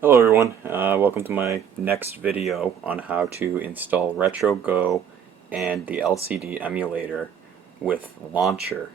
Hello everyone, welcome to my next video on how to install RetroGO and the LCD emulator with Launcher.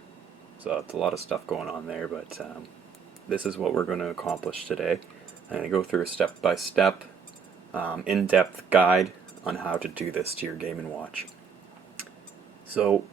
So it's a lot of stuff going on there, but this is what we're going to accomplish today. I'm going to go through a step-by-step, in-depth guide on how to do this to your Game & Watch. So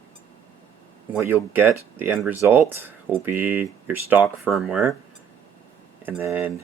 what you'll get, the end result, will be your stock firmware, and then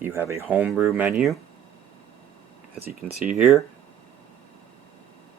you have a Homebrew menu, as you can see here.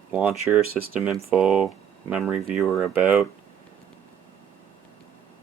Launcher, system info, memory viewer, about.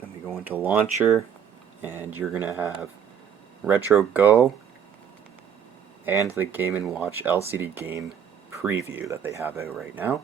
Then we go into launcher, and you're going to have RetroGO and the Game & Watch LCD game preview that they have out right now.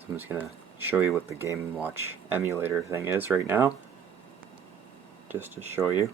So I'm just going to show you what the Game & Watch emulator thing is right now, just to show you.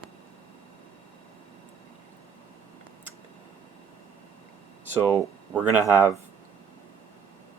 So we're going to have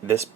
this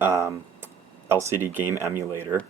LCD game emulator,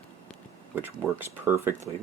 which works perfectly.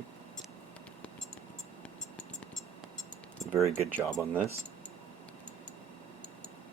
Very good job on this.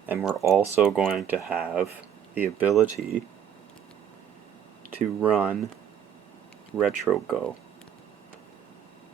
And we're also going to have the ability to run RetroGO,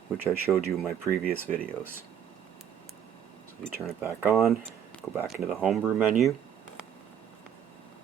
which I showed you in my previous videos. So you turn it back on, go back into the Homebrew menu,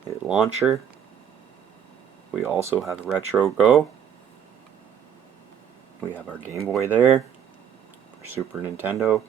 hit Launcher. We also have RetroGO. We have our Game Boy there, our Super Nintendo,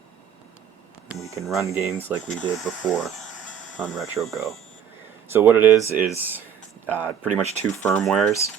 and we can run games like we did before on RetroGO. So what it is pretty much two firmwares.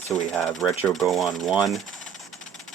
So we have RetroGO on one,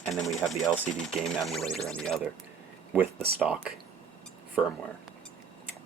and then we have the LCD game emulator on the other, with the stock firmware,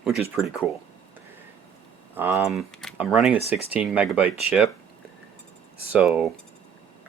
which is pretty cool. I'm running the 16 megabyte chip, so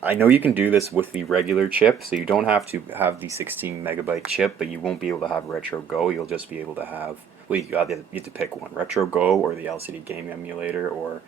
I know you can do this with the regular chip, so you don't have to have the 16 megabyte chip, but you won't be able to have RetroGO. You'll just be able to have, well, you have to pick one, RetroGO or the LCD game emulator, or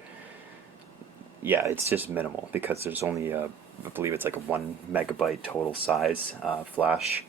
yeah, it's just minimal because there's only I believe it's like a 1 megabyte total size flash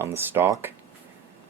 on the stock.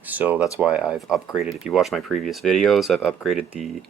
So that's why I've upgraded. If you watch my previous videos, I've upgraded the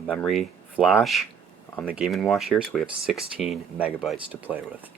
memory flash on the Game & Watch here, so we have 16 megabytes to play with.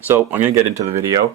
So I'm going to get into the video,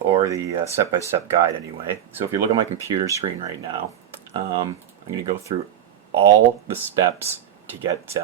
or the step-by-step guide anyway. So if you look at my computer screen right now, I'm going to go through all the steps to get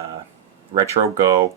RetroGO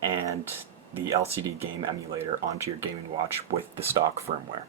and the LCD game emulator onto your Game & Watch with the stock firmware.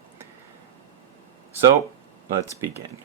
So let's begin.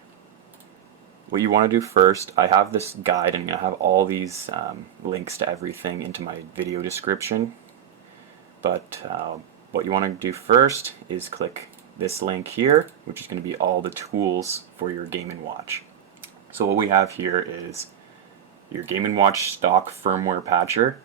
What you want to do first, I have this guide and I have all these links to everything into my video description, but what you want to do first is click this link here, which is going to be all the tools for your Game & Watch. So what we have here is your Game & Watch stock firmware patcher,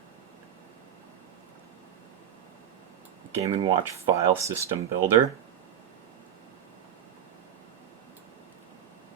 Game & Watch file system builder,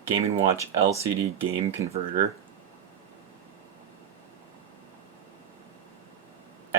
Game & Watch LCD game converter,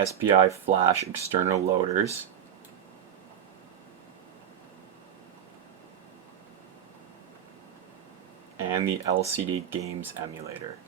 SPI flash external loaders, and the LCD games emulator.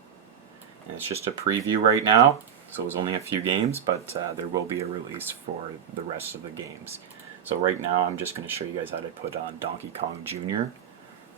And it's just a preview right now, so it was only a few games, but there will be a release for the rest of the games. So right now I'm just going to show you guys how to put on Donkey Kong Jr.,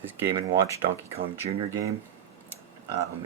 his Game & Watch Donkey Kong Jr. game,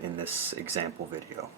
in this example video.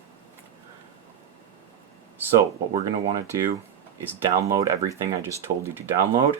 So what we're going to want to do is download everything I just told you to download.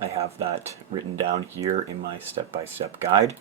I have that written down here in my step-by-step guide.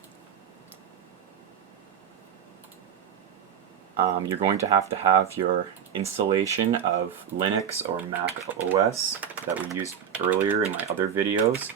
You're going to have your installation of Linux or Mac OS that we used earlier in my other videos.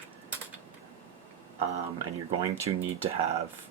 And you're going to need to have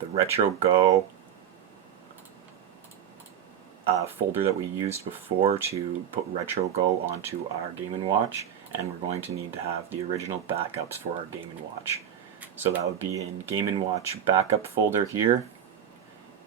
the RetroGO folder that we used before to put RetroGO onto our Game & Watch, and we're going to need to have the original backups for our Game & Watch. So that would be in Game & Watch backup folder here,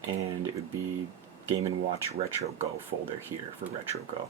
and it would be Game & Watch RetroGO folder here for RetroGO.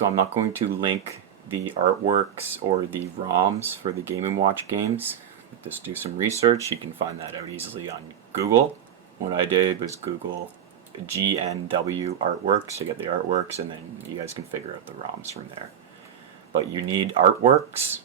So I'm not going to link the artworks or the ROMs for the Game & Watch games. Just do some research. You can find that out easily on Google. What I did was Google GNW artworks to get the artworks, and then you guys can figure out the ROMs from there. But you need artworks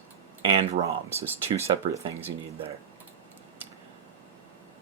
and ROMs. There's two separate things you need there.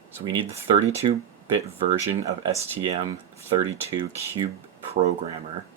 So we need the 32-bit version of STM32 Cube Programmer.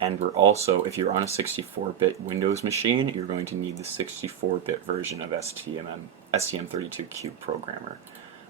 And we're also, if you're on a 64-bit Windows machine, you're going to need the 64-bit version of STM32 Cube Programmer.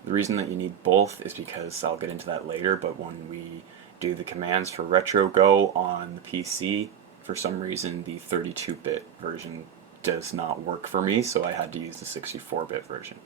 The reason that you need both is because I'll get into that later, but when we do the commands for RetroGO on the PC, for some reason the 32-bit version does not work for me, so I had to use the 64-bit version.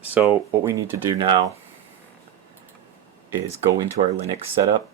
So what we need to do now is go into our Linux setup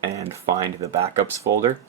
and find the backups folder.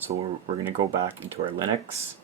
So we're going to go back into our Linux,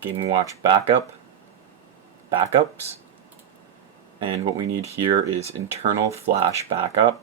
Game & Watch backup, backups, and what we need here is internal flash backup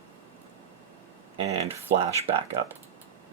and flash backup.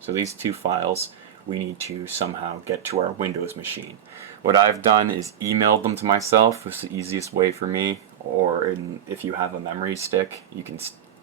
So these two files we need to somehow get to our Windows machine. What I've done is emailed them to myself. It's the easiest way for me, or if you have a memory stick, you can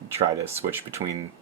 try to switch between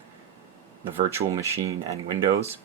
the virtual machine and Windows.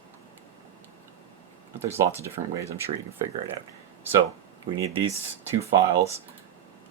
But there's lots of different ways, I'm sure you can figure it out. So we need these two files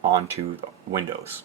onto Windows.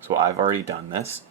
So I've already done this.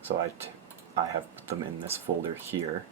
So I have put them in this folder here,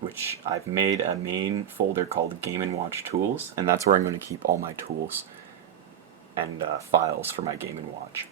which I've made a main folder called Game & Watch Tools, and that's where I'm going to keep all my tools and files for my Game & Watch.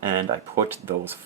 And I put those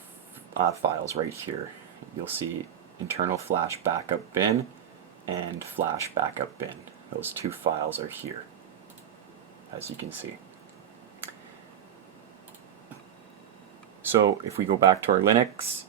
files right here. You'll see internal flash backup bin and flash backup bin. Those two files are here, as you can see. So if we go back to our Linux,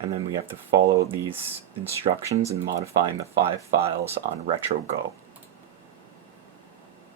and then we have to follow these instructions in modifying the 5 files on RetroGO.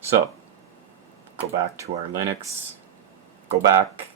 So, go back to our Linux, go back,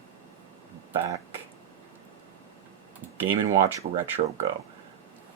Game & Watch RetroGO.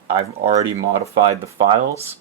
I've already modified the files.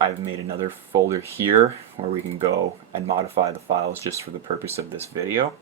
I've made another folder here where we can go and modify the files just for the purpose of this video.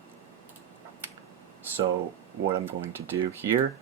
So what I'm going to do here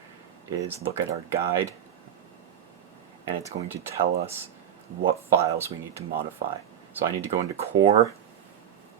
is look at our guide, and it's going to tell us what files we need to modify. So I need to go into core,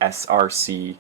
src,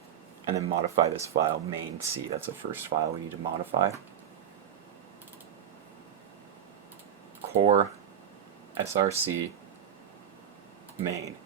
and then modify this file, main C. That's the first file we need to modify. Core, src, main.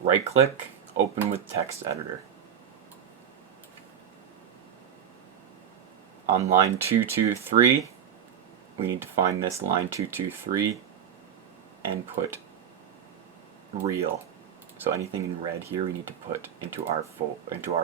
Right click, open with text editor. On line 223, we need to find this line 223 and put real. So anything in red here we need to put into our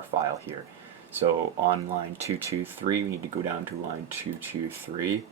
file here. So on line 223 we need to go down to line 223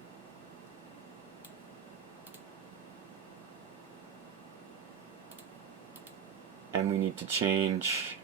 and we need to change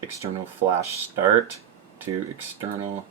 external flash start to external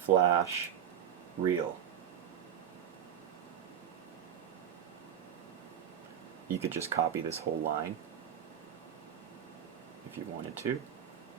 flash real. You could just copy this whole line if you wanted to,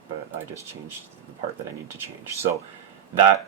but I just changed the part that I need to change. So that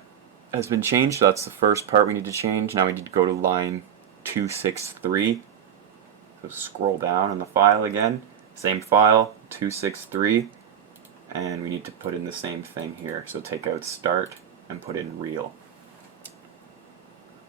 has been changed. That's the first part we need to change. Now we need to go to line 263. So scroll down on the file again, same file, 263, and we need to put in the same thing here. So take out start and put in real.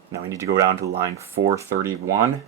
Now we need to go down to line 431.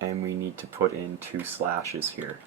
And we need to put in 2 slashes here.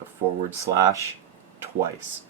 A / twice.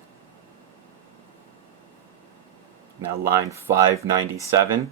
Now line 597.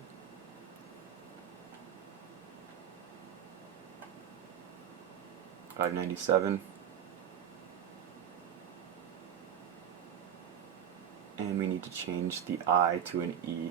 And we need to change the I to an E.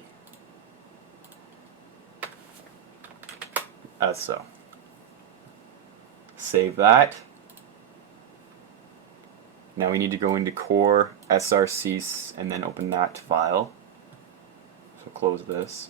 As so. Save that. Now we need to go into core src and then open that file. So close this.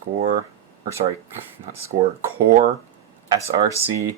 Core src,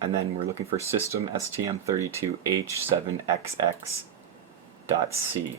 and then we're looking for system stm32h7xx.c.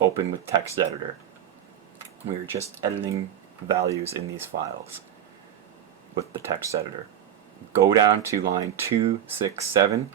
Open with text editor. We're just editing values in these files with the text editor. Go down to line 267.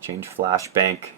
Change flashbank.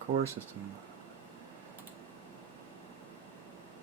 Core system.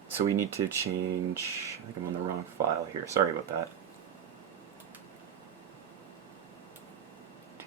So we need to change, I think I'm on the wrong file here. Sorry about that.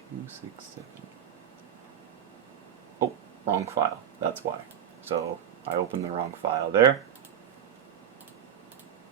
267. Oh, wrong file. That's why. So I opened the wrong file there.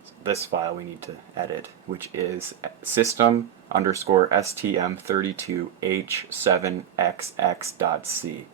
So this file we need to edit, which is system_stm32h7xx.c.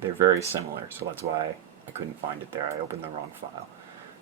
They're very similar, so that's why I couldn't find it there. I opened the wrong file.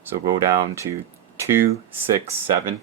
So go down to 267,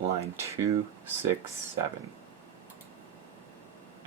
line 267,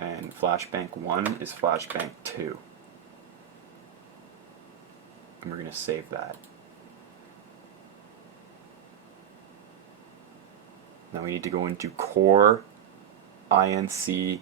and flashbank 1 is flashbank 2. And we're going to save that. Now we need to go into core inc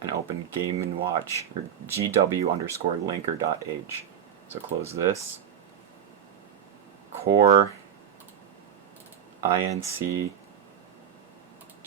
and open game and watch, or gw_linker.h. So close this. Core inc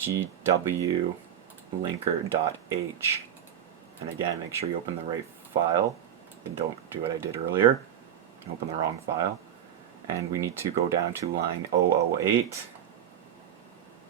gw_linker.h. And again, make sure you open the right file and don't do what I did earlier. Open the wrong file. And we need to go down to line 008,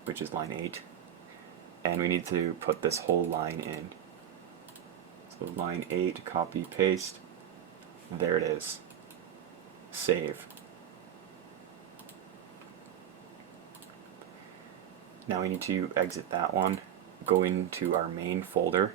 which is line 8. And we need to put this whole line in. So line 8, copy, paste. There it is. Save. Now we need to exit that one, go into our main folder,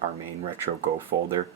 our main RetroGO folder,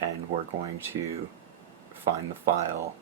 and we're going to find the file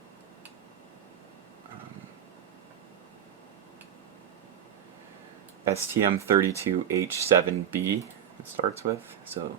stm32h7b it starts with. So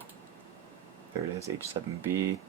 there it is, h7b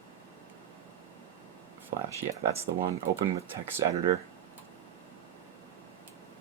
flash. Yeah, that's the one. Open with text editor.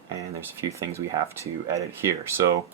And there's a few things we have to edit here. So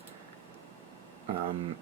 line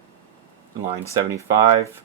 75,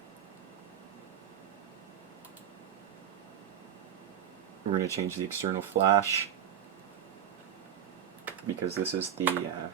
we're going to change the external flash because this is the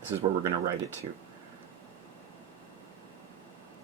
this is where we're going to write it to.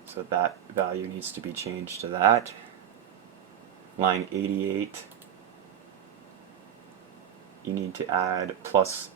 So that value needs to be changed to that. Line 88, you need to add plus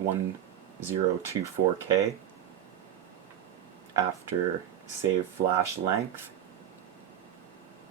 1024K after save flash length.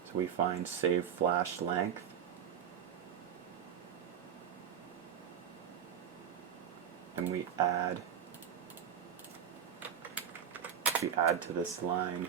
So we find save flash length. And we add to this line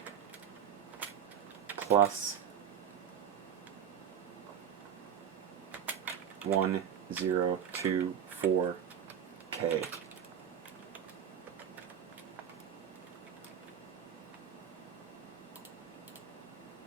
plus 1024K.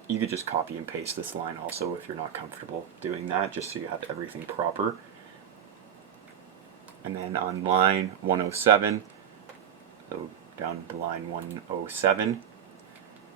You could just copy and paste this line also if you're not comfortable doing that, just so you have everything proper. And then on line 107, so down to line 107,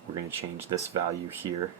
we're going to change this value here.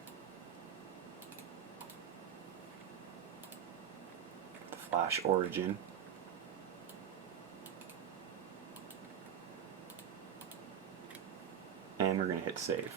The flash origin. And we're going to hit save.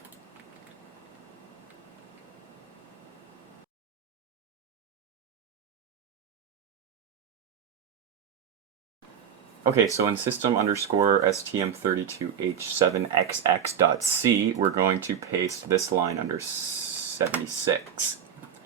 Okay, so in system underscore stm32h7xx.c, we're going to paste this line under 76.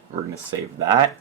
We're going to save that.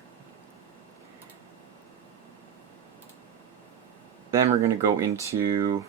Then we're going to go into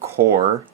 core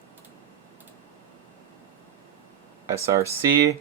src,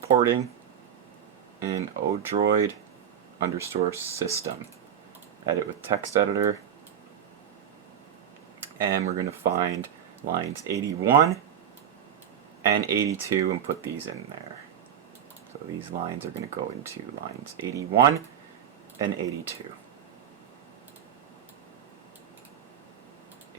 porting, and odroid underscore system. Edit with text editor. And we're going to find lines 81 and 82 and put these in there. So these lines are going to go into lines 81 and 82.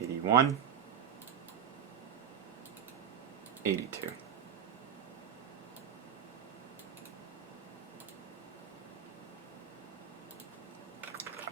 81, 82.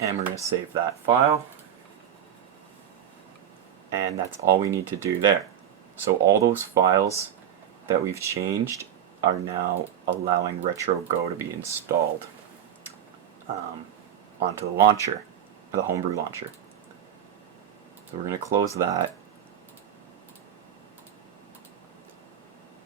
And we're going to save that file. And that's all we need to do there. So all those files that we've changed are now allowing RetroGO to be installed onto the launcher, the Homebrew launcher. So we're going to close that.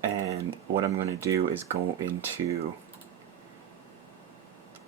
And what I'm going to do is go into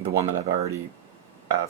the one that I've already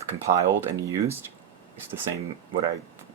compiled and used. It's the same,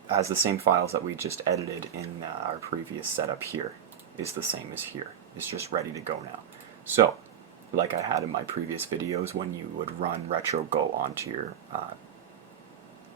has the same files that we just edited in our previous setup here. Is the same as here. It's just ready to go now. So, like I had in my previous videos when you would run RetroGO onto your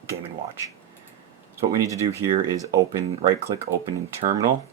Game & Watch. So what we need to do here is right-click, open in Terminal,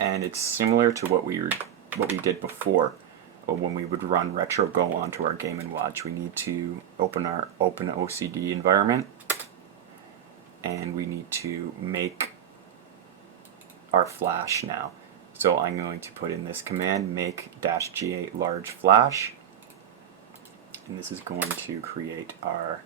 and it's similar to what we did before. When we would run RetroGO onto our Game & Watch, we need to open our OpenOCD environment, and we need to make our flash now. So I'm going to put in this command, make -G8 large flash, and this is going to create our,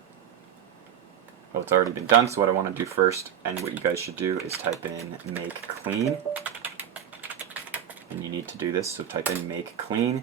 well, it's already been done, so what I want to do first, and what you guys should do, is type in make clean, and you need to do this, so type in make clean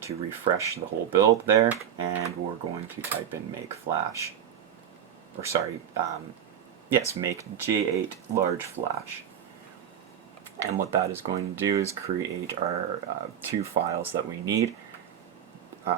to refresh the whole build there, and we're going to type in make flash, or sorry, yes, make G8 large flash. And what that is going to do is create our two files that we need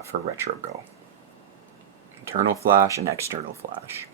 for RetroGO. Internal flash and external flash.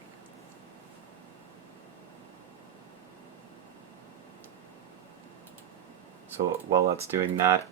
So while that's doing that,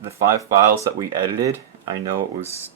the 5 files that we edited, I know it was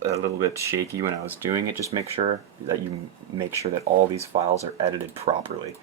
a little bit shaky when I was doing it. Just make sure that you make sure that all these files are edited properly.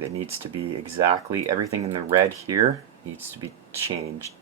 It needs to be exactly, everything in the red here needs to be changed.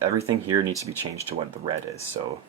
Everything here needs to be changed to what the red is, so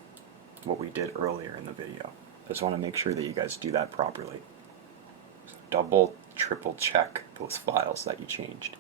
what we did earlier in the video. I just want to make sure that you guys do that properly. So double, triple check those files that you changed.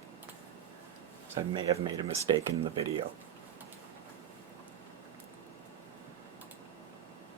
So I may have made a mistake in the video.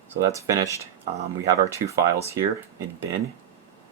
So that's finished. We have our 2 files here in bin.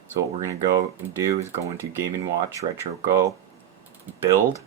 So what we're going to go and do is go into Game & Watch, RetroGO, build,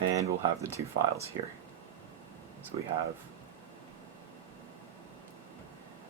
and we'll have the 2 files here. So we have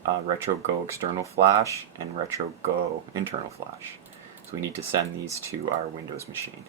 RetroGO external flash and RetroGO internal flash. So we need to send these to our Windows machine,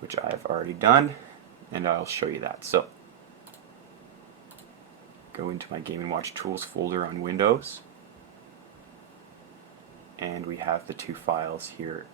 which I have already done, and I'll show you that. So go into my Game & Watch Tools folder on Windows, and we have the 2 files here,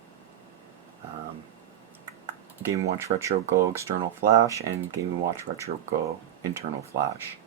Game & Watch RetroGO external flash and Game & Watch RetroGO internal flash.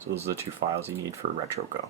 So those are the 2 files you need for RetroGO.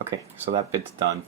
Okay, so that bit's done.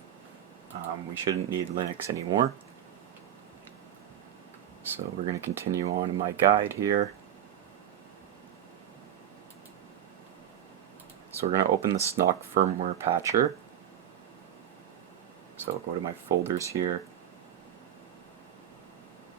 We shouldn't need Linux anymore. So we're going to continue on in my guide here. So we're going to open the stock firmware patcher. So I'll go to my folders here,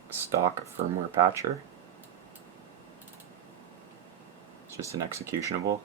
stock firmware patcher. It's just an executable.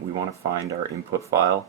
We want to find our input file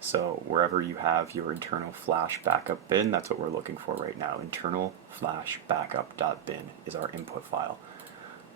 So wherever you have your internal flash backup bin, that's what we're looking for right now. Internal flash backup.bin is our input file.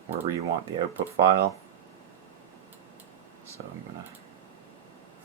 Wherever you want the output file. So I'm going to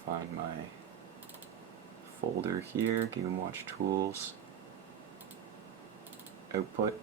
find my folder here, Game & Watch Tools, output.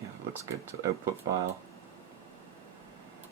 Yeah, it looks good. So output file.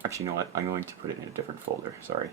Actually, you know what? I'm going to put it in a different folder. Sorry.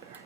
There.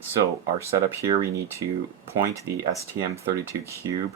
So our setup here, we need to point the STM32Cube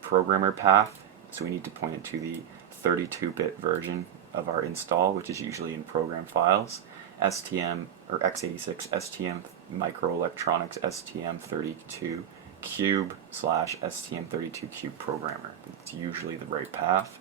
programmer path. So we need to point it to the 32-bit version of our install, which is usually in program files. STM or x86 STM microelectronics STM32 cube / STM32 cube programmer. It's usually the right path.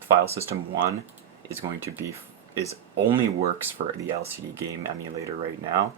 File system 1 is going to be only works for the LCD game emulator right now,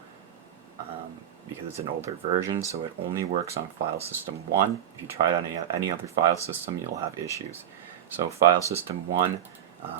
because it's an older version, so it only works on file system 1. If you try it on any other file system, you'll have issues. So file system 1,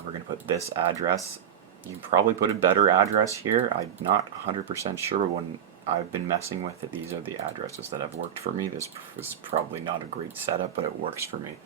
we're going to put this address. You can probably put a better address here. I'm not 100% sure, but when I've been messing with it, these are the addresses that have worked for me. This is probably not a great setup, but it works for me.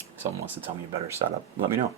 If someone wants to tell me a better setup, let me know.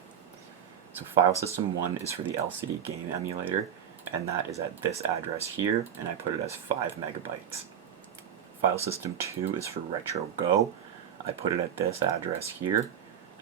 So file system 1 is for the LCD game emulator, and that is at this address here, and I put it as 5 megabytes. File system 2 is for RetroGO. I put it at this address here,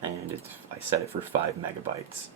and I set it for 5 megabytes.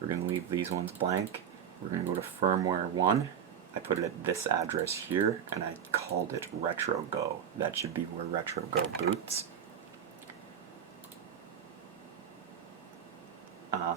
We're going to leave these ones blank. We're going to go to firmware 1. I put it at this address here, and I called it RetroGO. That should be where RetroGO boots.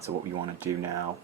So what we want to do now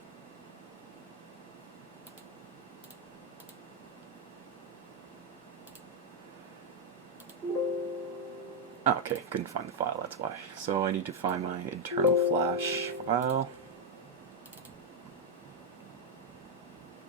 okay, couldn't find the file, that's why. So I need to find my internal flash file,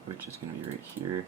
which is going to be right here.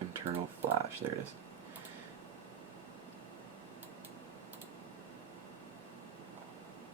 Internal flash, there it is.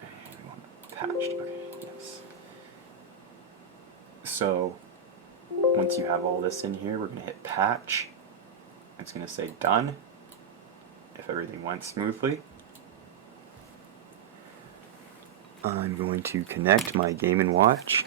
And we want patched, okay, yes. So once you have all this in here, we're going to hit patch. It's going to say done if everything went smoothly. I'm going to connect my Game & Watch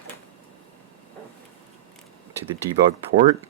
to the debug port.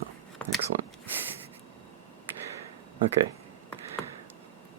Oh, excellent. Okay.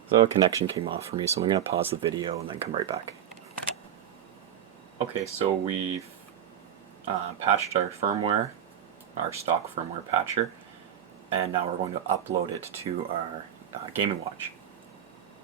So a connection came off for me, so I'm going to pause the video and then come right back. Okay, so we've patched our firmware, our stock firmware patcher, and now we're going to upload it to our Game & Watch.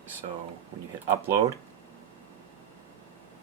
So when you hit upload,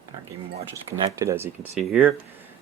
and our Game & Watch is connected, as you can see here.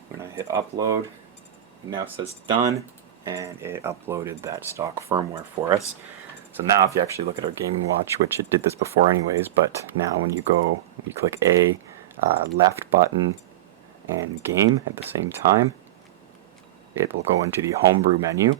When I hit upload, it now says done, and it uploaded that stock firmware for us. So now if you actually look at our Game & Watch, which it did this before anyways, but now when you click A, left button, and game at the same time, it will go into the Homebrew menu,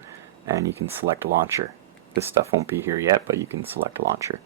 and you can select launcher. This stuff won't be here yet, but you can select launcher.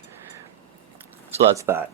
So that's that.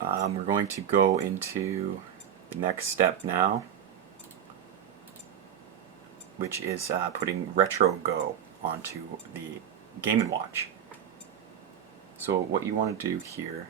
We're going to go into the next step now, which is putting RetroGO onto the Game & Watch. So what you want to do here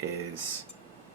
is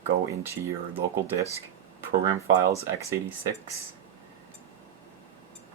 go into your local disk, program files x86,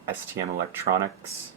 STM electronics,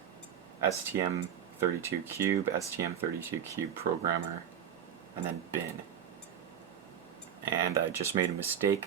STM32 cube, STM32 cube programmer, and then bin. And I just made a mistake.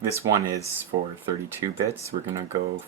This one is for 32 bits. We're going to go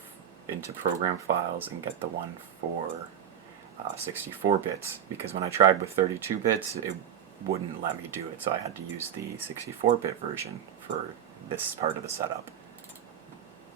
into program files and get the one for 64 bits, because when I tried with 32 bits it wouldn't let me do it, so I had to use the 64-bit version for this part of the setup.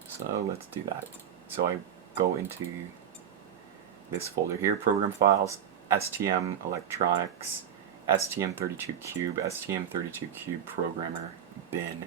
So let's do that. So I go into this folder here, program files, STM electronics, STM32Cube, STM32Cube programmer bin,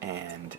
and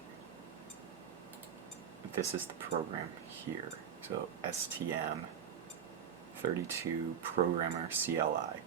this is the program here. So STM32 programmer CLI.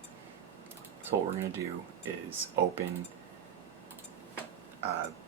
So what we're going to do is open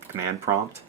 command prompt,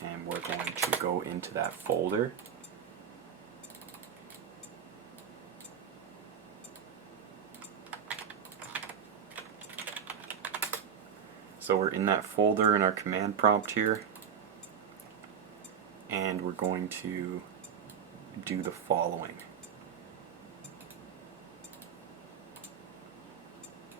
and we're going to go into that folder. So we're in that folder in our command prompt here, and we're going to do the following.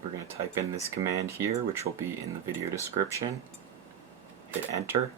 We're going to type in this command here, which will be in the video description. Hit enter.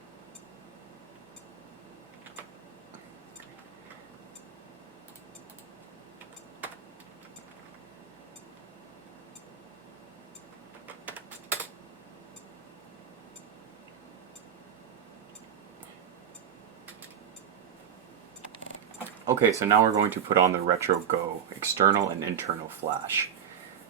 Okay, so now we're going to put on the RetroGO external and internal flash.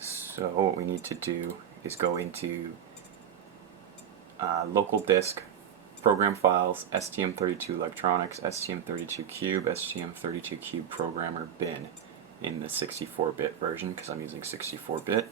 So what we need to do is go into local disk, program files, STM32 electronics, STM32Cube, STM32Cube programmer bin in the 64-bit version, because I'm using 64-bit.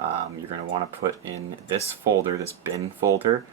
You're going to want to put in this folder, this bin folder,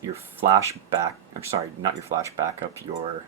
your flash back, I'm sorry, not your flash backup, your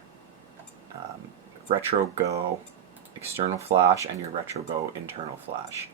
RetroGO external flash and your RetroGO internal flash.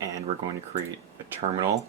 And we're going to create a terminal.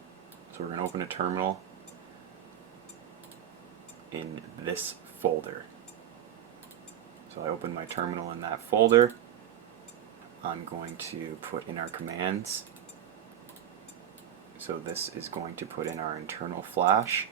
So we're going to open a terminal in this folder. So I open my terminal in that folder. I'm going to put in our commands. So this is going to put in our internal flash.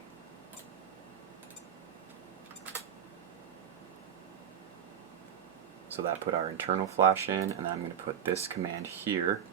So that put our internal flash in, and then I'm going to put this command here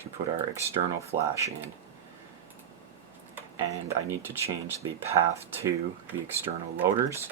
to put our external flash in. And I need to change the path to the external loaders.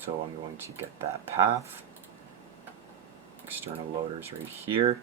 So I'm going to get that path. External loaders right here.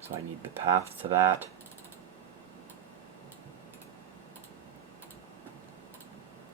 So I need the path to that.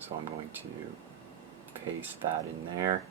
So I'm going to paste that in there.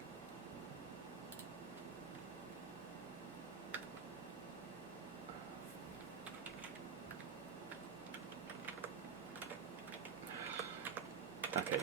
Okay,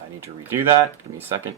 I need to redo that. Give me a second.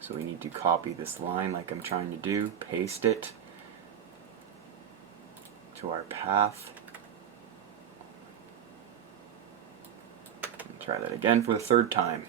So we need to copy this line like I'm trying to do, paste it to our path. And try that again for the third time.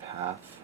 Path,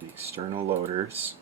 the external loaders,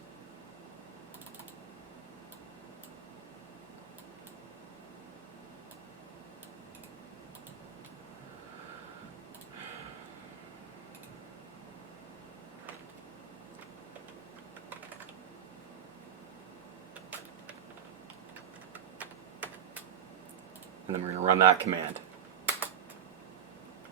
and then we're going to run that command.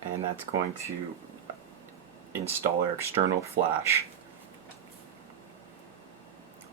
And that's going to install our external flash.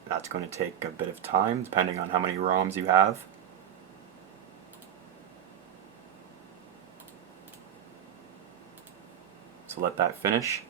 That's going to take a bit of time depending on how many ROMs you have. So let that finish.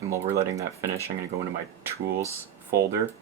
And while we're letting that finish, I'm going to go into my tools folder,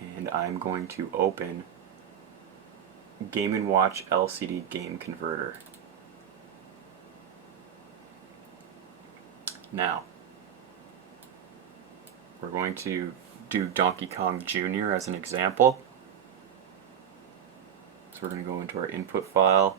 and I'm going to open Game & Watch LCD Game Converter. Now, we're going to do Donkey Kong Jr. as an example. So we're going to go into our input file,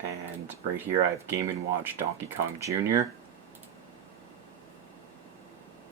and right here I have Game & Watch Donkey Kong Jr.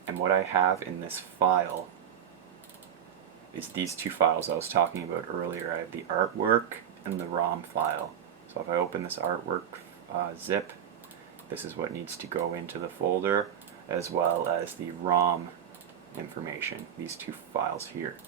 And what I have in this file is these two files I was talking about earlier. I have the artwork and the ROM file. So if I open this artwork zip, this is what needs to go into the folder, as well as the ROM information, these two files here.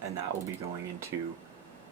And that will be going into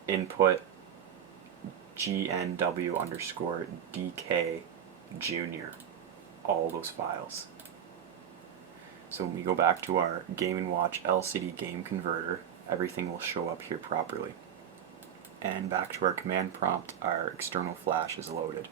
input GNW_DK junior, all those files. So when we go back to our Game & Watch LCD game converter, everything will show up here properly. And back to our command prompt, our external flash is loaded.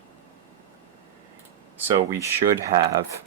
So we should have,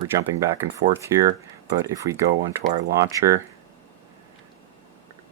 we're jumping back and forth here, but if we go onto our launcher,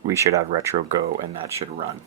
we should have RetroGO and that should run.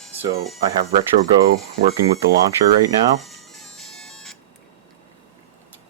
So I have RetroGO working with the launcher right now,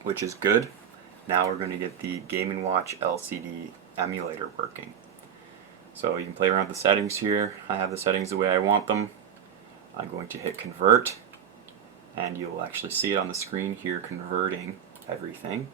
which is good. Now we're going to get the Game & Watch LCD emulator working. So you can play around with the settings here. I have the settings the way I want them. I'm going to hit convert, and you'll actually see it on the screen here converting everything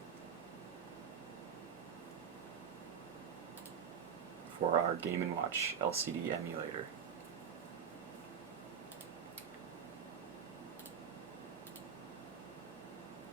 for our Game & Watch LCD emulator.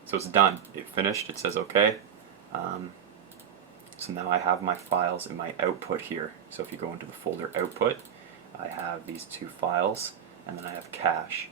So it's done. It finished. It says OK. So now I have my files in my output here. So if you go into the folder output, I have these two files, and then I have cache.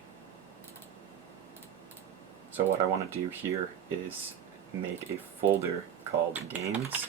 So what I want to do here is make a folder called games.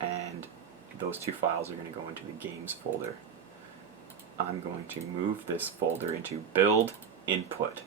And those two files are going to go into the games folder. I'm going to move this folder into build input.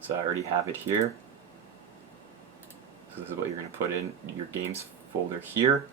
So I already have it here. So this is what you're going to put in your games folder here,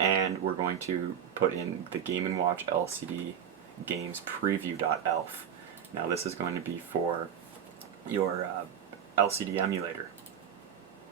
and we're going to put in the Game & Watch LCD games preview.elf. Now this is going to be for your LCD emulator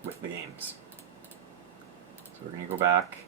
with the games. So we're going to go back,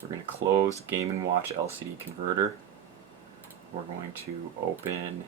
we're going to close Game & Watch LCD converter. We're going to open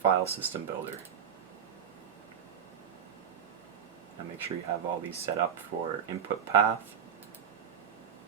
File System Builder. Now make sure you have all these set up for input path,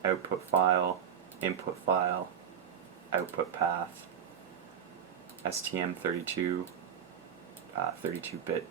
output file, input file, output path, STM32, 32-bit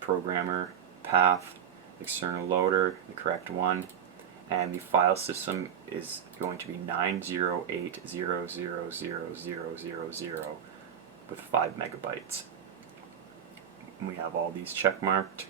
programmer, path, external loader, the correct one, and the file system is going to be 908000000 with 5 megabytes. And we have all these check marked.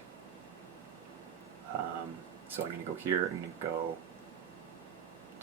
So I'm going to go here, I'm going to go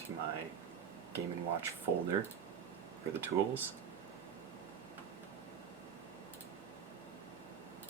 to my Game & Watch folder for the tools.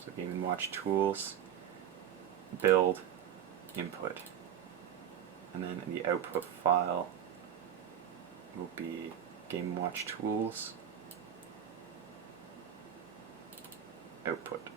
So Game & Watch tools, build, input. And then the output file will be Game & Watch tools, output.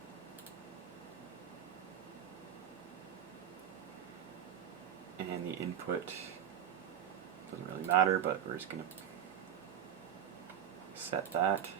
And the input doesn't really matter, but we're just going to set that.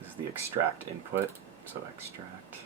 This is the extract input, so extract.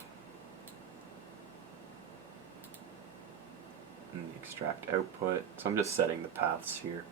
And the extract output. So I'm just setting the paths here.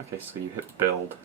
Okay, so you hit build,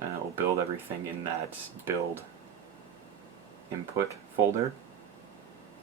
and it will build everything in that build input folder,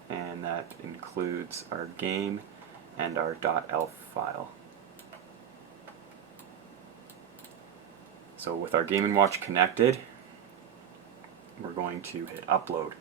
and that includes our game and our .elf file. So with our Game & Watch connected, we're going to hit upload.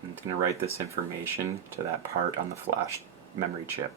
And it's going to write this information to that part on the flash memory chip.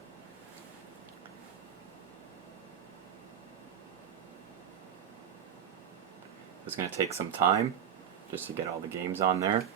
It's going to take some time just to get all the games on there,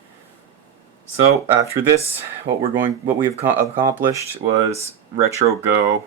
So after this, what we have accomplished was RetroGO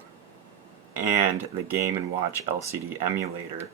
and the Game & Watch LCD emulator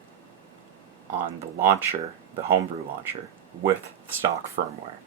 on the launcher, the Homebrew launcher, with stock firmware.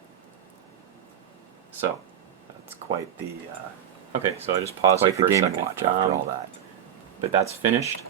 So that's quite the Okay, so I just paused it quite the for a Game second. & Watch after all that. But that's finished.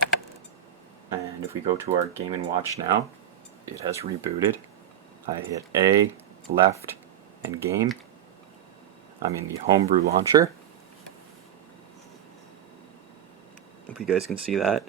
And if we go to our Game & Watch now, it has rebooted. I hit A, left, and game. I'm in the Homebrew launcher. If you guys can see that.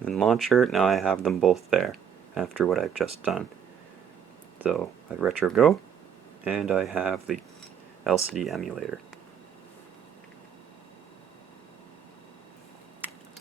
And launcher, now I have them both there after what I've just done. So I RetroGO, and I have the LCD emulator.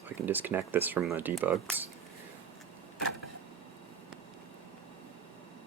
I can disconnect this from the debugs.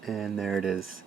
And there it is,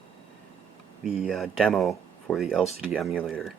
the demo for the LCD emulator.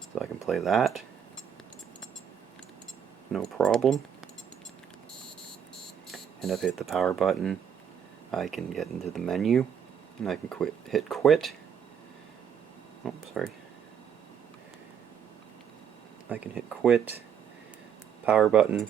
So I can play that, no problem. And if I hit the power button, I can get into the menu, and I can hit quit. Oh, sorry. I can hit quit, power button,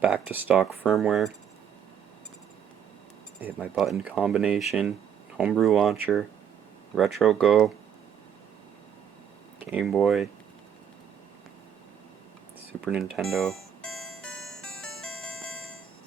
back to stock firmware, hit my button combination, Homebrew launcher, RetroGO, Game Boy, Super Nintendo,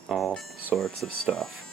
all sorts of stuff.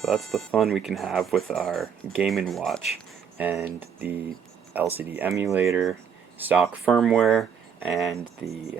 So that's the fun we can have with our Game & Watch and the LCD emulator, stock firmware, and the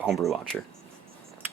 Homebrew launcher.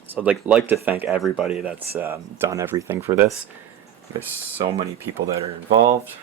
So I'd like to thank everybody that's done everything for this. There's so many people that are involved.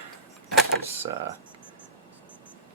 There's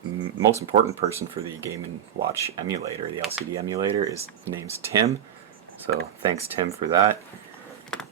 most important person for the Game & Watch emulator, the LCD emulator, name's Tim. So thanks Tim for that,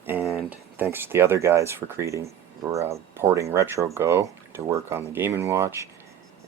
and thanks to the other guys for porting RetroGO to work on the Game & Watch,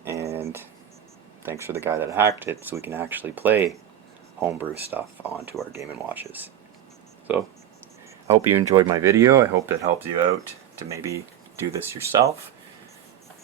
and thanks for the guy that hacked it so we can actually play Homebrew stuff onto our Game & Watches. So I hope you enjoyed my video. I hope that helps you out to maybe do this yourself.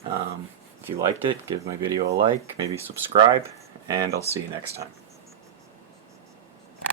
If you liked it, give my video a like, maybe subscribe, and I'll see you next time.